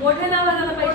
मोठ्या नावाला आला पाहिजे.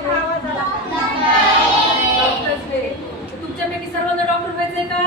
तुमच्यापैकी सर्वांना डॉक्टर व्हायचंय का?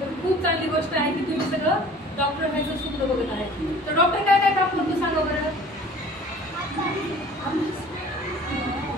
तर खूप चांगली गोष्ट आहे की तुम्ही सगळं डॉक्टर व्हायचं स्वप्न बघत आहे. तर डॉक्टर काय काय काम करतो सांगा बरं.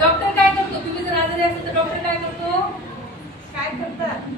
डॉक्टर काय करतो? तुम्ही जर आजारी असेल तर डॉक्टर काय करतो? काय करतात?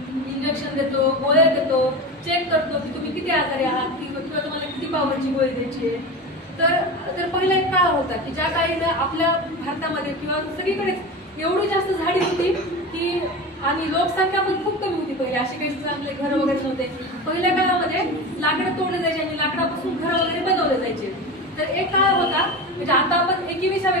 इंजेक्शन देतो, गोळ्या देतो, चेक करतो की तुम्ही किती आजारी आहात किंवा तुम्हाला किती पावरची गोळी द्यायची आहे. तर पहिला एक काळ होता की ज्या काळी आपल्या भारतामध्ये किंवा सगळीकडेच एवढी जास्त झाडी होती की आणि लोकसंख्या पण खूप कमी होती. पहिले असे काही चांगले घर वगैरे नव्हते. पहिल्या काळामध्ये लाकडं तोडले जायचे आणि लाकडापासून घर वगैरे बनवले जायचे. तर एक काळ होता म्हणजे आता आपण 21व्या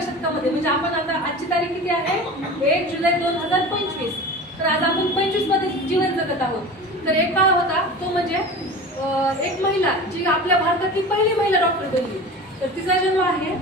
शतकामध्ये म्हणजे आपण आता आजची तारीख किती आहे? 1 जुलै 2025. तर आज आपण 25 मध्ये जीवन जगत आहोत. तर एक काळ होता तो म्हणजे एक महिला जी आपल्या भारतातली पहिली महिला डॉक्टर बनली. तर तिचा जन्म आहे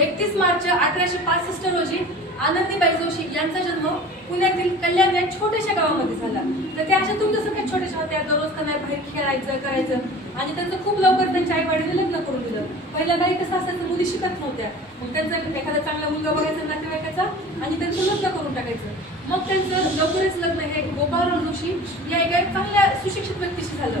31 मार्च 1865 रोजी आनंदीबाई जोशी यांचा जन्म पुण्यातील कल्याण या छोट्याशा गावामध्ये झाला. तर त्या अशा तुमच्यासारख्या छोट्याशा होत्या. दररोज त्यांना बाहेर खेळायचं करायचं आणि त्यांचं खूप लवकर त्यांच्या आई वडिलांनी लग्न करून दिलं. पहिल्या काही कसं असायचं, मुली शिकत नव्हत्या. मग त्यांचा एखादा चांगला मुलगा बघायचा नातेवाईकाचा आणि त्यांचं लग्न करून टाकायचं. मग त्यांचं लवकरच लग्न हे गोपाळराव जोशी या एका चांगल्या सुशिक्षित व्यक्तीशी झालं.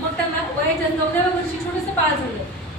मग त्यांना वयाच्या 9व्या वर्षी छोटंसं बाळ झालं.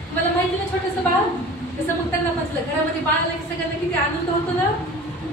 तुम्हाला माहिती ना छोटंसं बाळ कसं मग त्यांना पचलं. घरामध्ये बाळ आलं की सगळ्यांना किती आनंद होतो ना.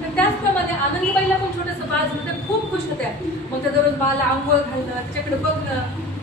तर त्याचप्रमाणे आनंदीबाईला पण छोटंसं बाळ झालं. त्या खूप खुश होत्या. मग त्या दररोज बाळाला आंघोळ घालणं, त्याच्याकडे बघणं,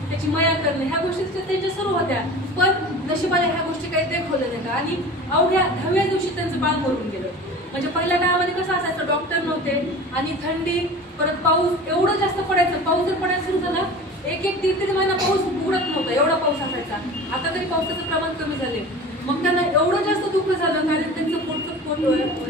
त्याची माया करणं ह्या गोष्टी त्यांच्या सुरू होत्या. पण नशिबाला ह्या गोष्टी काही देखवल्या नाही का आणि अवघ्या 10व्या दिवशी त्यांचं बाळ मरून गेलं. म्हणजे पहिल्या काळामध्ये कसं असायचं, डॉक्टर नव्हते आणि थंडी परत पाऊस एवढं जास्त पडायचं. पाऊस जर पडायला सुरू झाला 1-1-3 महिना पाऊस उघडत नव्हता, एवढा पाऊस असायचा. आता तरी पावसाचं प्रमाण कमी झाले. मग त्यांना एवढं जास्त दुःख झालं कारण त्यांचं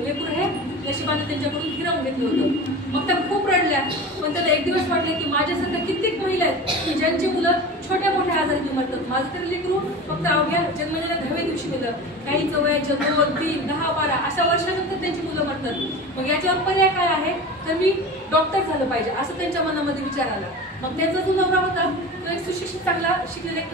लेकरू हे नशिबाने त्यांच्याकडून हिरावून घेतलं होतं. मग त्या खूप रडल्या. पण त्याला एक दिवस वाटले की माझ्यासारख्या कित्येक महिला आहेत की ज्यांची मुलं छोट्या मोठ्या आजाराने मरतात. माझं तरी लेकरू फक्त अवघ्या जन्मलेल्या 10व्या दिवशी गेलं. काहींचं वयाच्या 2, 3, 10, 12 अशा वर्षानंतर त्यांची मुलं मरतात. मग याच्यावर पर्याय काय आहे तर मी डॉक्टर झालं पाहिजे असं त्यांच्या मनामध्ये विचार आला. मग त्यांचा जो नवरा होता तो एक सुशिक्षित चांगला शिकलेला एक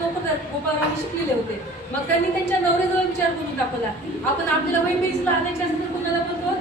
नोकरदार गोपाळराव शिकलेले होते. मग त्यांनी त्यांच्या नवऱ्याजवळ विचार करून दाखवला. आपण आपल्याला वैमेजला आणायचे असेल तर कोणाला बोलतो?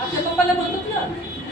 आपल्या पप्पाला बोलतो ना.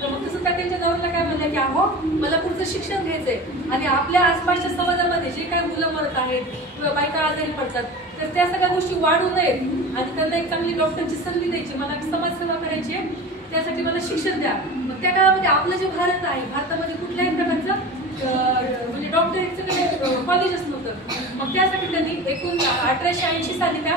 तर मग तसं त्यांच्या नवऱ्याला काय म्हणलं की अहो मला पुढचं शिक्षण घ्यायचंय आणि आपल्या आसपासच्या समाजामध्ये जे काही मुलं मरत आहेत किंवा बायका आजारी पडतात तर त्या सगळ्या गोष्टी वाढू नयेत आणि त्यांना एक चांगली डॉक्टरची संधी द्यायची, मला समाजसेवा करायची आहे, त्यासाठी मला शिक्षण द्या. मग त्या काळामध्ये आपलं जे भारत आहे भारतामध्ये कुठल्याही प्रकारचं म्हणजे डॉक्टरचं कॉलेजच नव्हतं. मग त्यासाठी त्यांनी 1880 साली त्या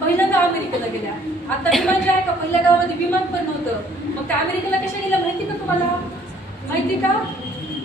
पहिल्यांदा अमेरिकेला गेल्या. आता विमान जे आहे का पहिल्या गावामध्ये विमान पण नव्हतं. मग त्या अमेरिकेला कशा गेल्या माहिती का तुम्हाला? माहिती का?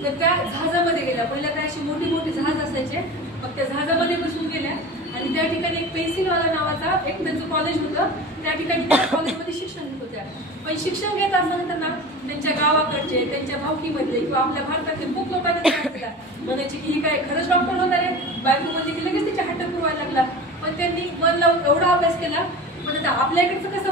तर त्या जहाजामध्ये गेल्या. पहिल्या काय अशी मोठी मोठी जहाज असायचे. मग त्या जहाजामध्ये बसून गेल्या आणि त्या ठिकाणी एक पेन्सिलवाला नावाचा एक त्यांचं कॉलेज होतं. त्या ठिकाणी त्या कॉलेजमध्ये शिक्षण घेत होत्या. पण शिक्षण घेत असताना त्यांना त्यांच्या गावाकडचे त्यांच्या भावकीमधले किंवा आपल्या भारतातले खूप लोकांना त्रास दिला. म्हणायचे की ही काय खरंच डॉक्टर होणार आहे? बायको म्हणजे की लगेच तिच्या हट्ट पुरवायला लागला. पण त्यांनी मन लावून एवढा अभ्यास केला. पण आता आपल्या इकडचं कसं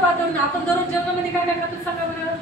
वातावरण, आपण दररोज जेवणामध्ये काय काय खातो सांगा बरं?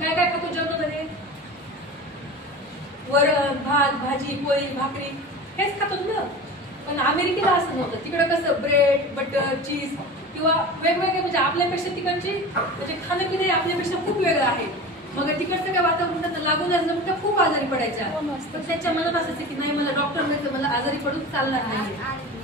काय काय खातो जेवणामध्ये? वरण भात भाजी पोळी भाकरी हेच खातो ना. पण अमेरिकेला असं नव्हतं. तिकडं कसं ब्रेड बटर चीज किंवा वेगवेगळे म्हणजे आपल्यापेक्षा तिकडची म्हणजे खाणंपिणं आपल्यापेक्षा खूप वेगळं आहे. मग तिकडचं काय वातावरण त्यांना लागून असलं मग त्या खूप आजारी पडायच्या. तर त्याच्या मनात असायचं की नाही मला डॉक्टर व्हायचं, मला आजारी पडून चालणार नाही.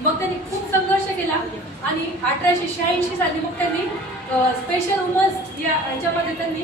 मग त्यांनी खूप संघर्ष केला आणि 1886 साली मग त्यांनी स्पेशल वुमन्स या ह्याच्यामध्ये त्यांनी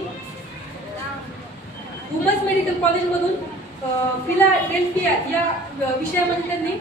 वुमन्स मेडिकल कॉलेजमधून फिलाडेल्फिया या विषयामध्ये त्यांनी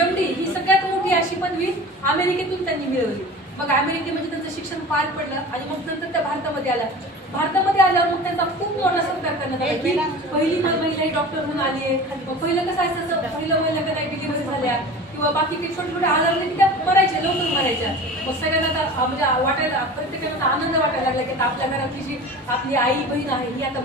MD ही सगळ्यात मोठी अशी पदवी अमेरिकेतून त्यांनी मिळवली. मग अमेरिकेमध्ये त्यांचं शिक्षण पार पडलं आणि मग नंतर त्या भारतामध्ये आल्या. भारतामध्ये आल्यावर मग त्यांचा खूप मोठा सत्कार करण्यात आला की पहिली महिला ही डॉक्टर म्हणून आली आहे. पहिलं कसं असायचं, पहिलं महिला का नाही डिलिव्हरी झाल्या किंवा बाकी काही छोटे छोटे आजार की त्या मरायच्या, लवकर मरायच्या. मग सगळ्यांना आता म्हणजे वाटायला प्रत्येकाला आनंद वाटायला लागला की आपल्या घरातली जी आपली आई बहीण आहे ही आता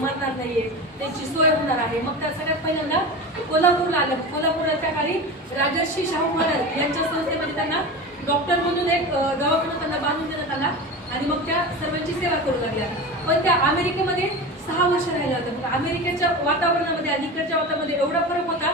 मरणार नाहीये, त्यांची सोय होणार आहे. मग त्या सगळ्यात पहिल्यांदा कोल्हापूरला आल्या. कोल्हापूरला त्या काळी राजर्षी शाहू महाराज यांच्या संस्थेमध्ये त्यांना डॉक्टर म्हणून एक दवाखाना त्यांना बांधून देण्यात आला आणि मग त्या सर्वांची सेवा करू लागल्या. पण त्या अमेरिकेमध्ये 6 वर्ष राहिल्या होत्या. अमेरिकेच्या वातावरणामध्ये आणि इकडच्या वातावरणामध्ये एवढा फरक होता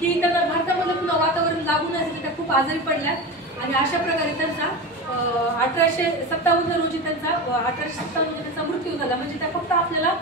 की त्यांना भारतामध्ये पुन्हा वातावरण लागून असेल त्या खूप आजारी पडल्या आणि अशा प्रकारे त्यांचा 1857 रोजी त्यांचा मृत्यू झाला. म्हणजे त्या फक्त आपल्याला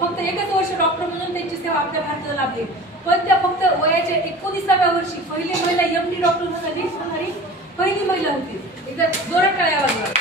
फक्त एकच वर्ष डॉक्टर म्हणून त्यांची सेवा आपल्या भारताला लाभली, पण त्या फक्त वयाच्या 19व्या वर्षी पहिली महिला MD डॉक्टर होणारी पहिली महिला होती. एकदा जोरात टाळ्या वाजवा.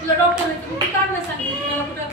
तुला डॉक्टर नाही तू कारण सांगितलं मला कुठं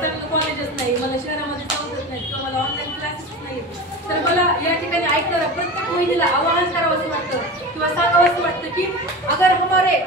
चांगलं कॉलेजच नाही, मला शहरामध्ये जाऊच नाही किंवा मला ऑनलाईन क्लासेस नाही, तर मला या ठिकाणी ऐकणाऱ्या प्रत्येक महिलेला आवाहन करावं असं वाटतं किंवा सांगावं असं वाटतं की अगर हमारे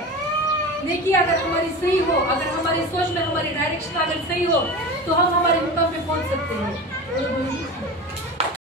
नेकी अगर हमारी सही हो, अगर हमारी सोच में हमारी डायरेक्शन अगर सही हो तो हम हमारे मुकाम पे पहुंच सकते हैं.